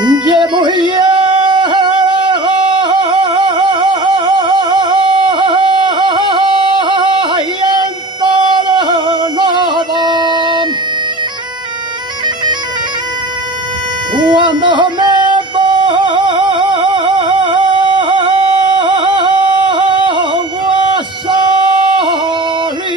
Llevo y en todo nada cuando me pongo a salir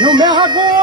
no me acuerdo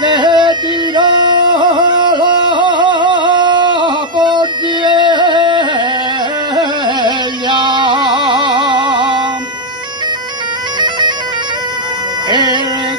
de tirarla por ella.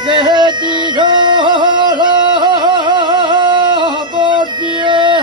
De tirarla por ella.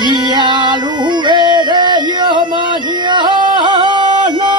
Ya lo veré yo mañana.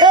El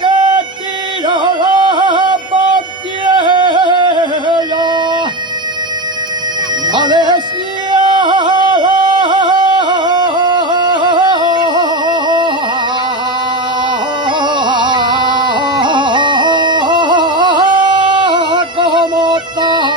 que tira la partida Valencia como estaba.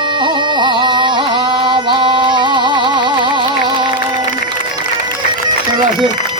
Gracias.